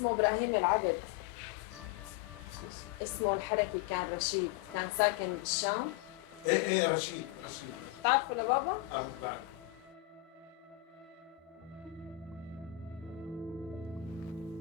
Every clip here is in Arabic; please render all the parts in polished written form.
اسمه إبراهيم العبد. اسمه الحركي كان رشيد، كان ساكن بالشام. ايه رشيد. بتعرفوا لبابا؟ بعد.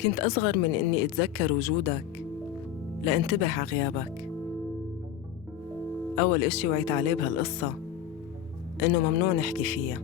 كنت أصغر من إني أتذكر وجودك لأنتبه على غيابك. أول إشي وعيت عليه بهالقصة إنه ممنوع نحكي فيها.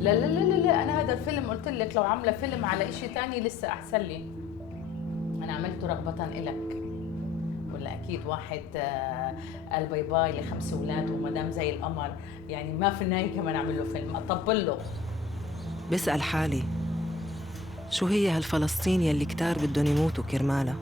لا لا لا لا، أنا هذا الفيلم قلت لك لو عاملة فيلم على إشي تاني لسه أحسن لي. أنا عملته رغبة إلك، ولا أكيد واحد قال باي باي ل5 أولاد ومدام زي القمر، يعني ما في النهاية كمان أعمل له فيلم أطبل له. بسأل حالي شو هي هالفلسطين يلي كتار بدهم يموتوا كرمالها؟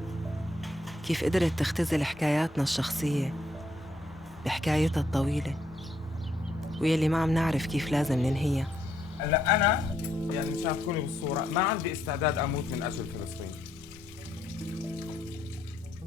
كيف قدرت تختزل حكاياتنا الشخصية بحكايتها الطويلة ويلي ما عم نعرف كيف لازم ننهيها؟ هلا انا يعني مشان تكوني بالصوره ما عندي استعداد اموت من اجل فلسطين.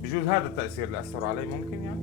بجوز هذا التاثير اللي اثر علي ممكن، يعني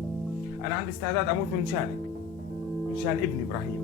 انا عندي استعداد اموت من شانك، من شان ابني ابراهيم.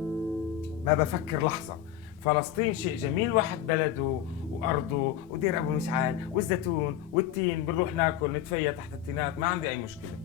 ما بفكر لحظه. فلسطين شيء جميل، واحد بلده وارضه ودير ابو مشعل والزيتون والتين، بنروح ناكل نتفيا تحت التينات، ما عندي اي مشكله.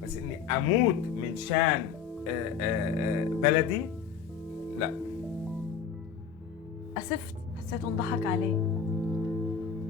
بس اني اموت من شان بلدي لا. أسفت، حسيت انضحك عليه،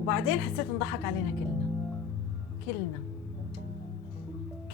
وبعدين حسيت انضحك علينا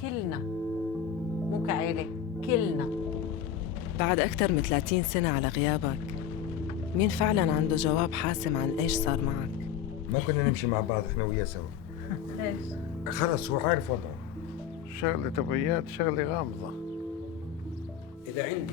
كلنا مو كعيلة، كلنا. بعد أكثر من 30 سنة على غيابك، مين فعلاً عنده جواب حاسم عن إيش صار معك؟ ما كنا نمشي مع بعض احنا وياه سوا. ليش؟ خلص هو عارف وضعه. شغلة أبيات شغلة غامضة. إذا عندك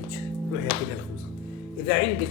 روحي كده الخوصة، إذا عندك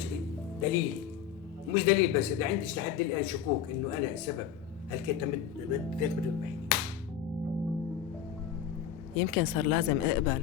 دليل، مش دليل بس، إذا عندك لحد الآن شكوك إنه أنا السبب، هالكتاب بدك بتذبحيني. يمكن صار لازم أقبل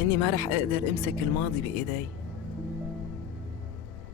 إني ما رح أقدر أمسك الماضي بإيدي،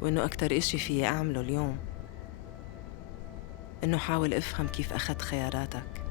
وإنه أكتر إشي فيي أعمله اليوم إنه حاول أفهم كيف أخذت خياراتك.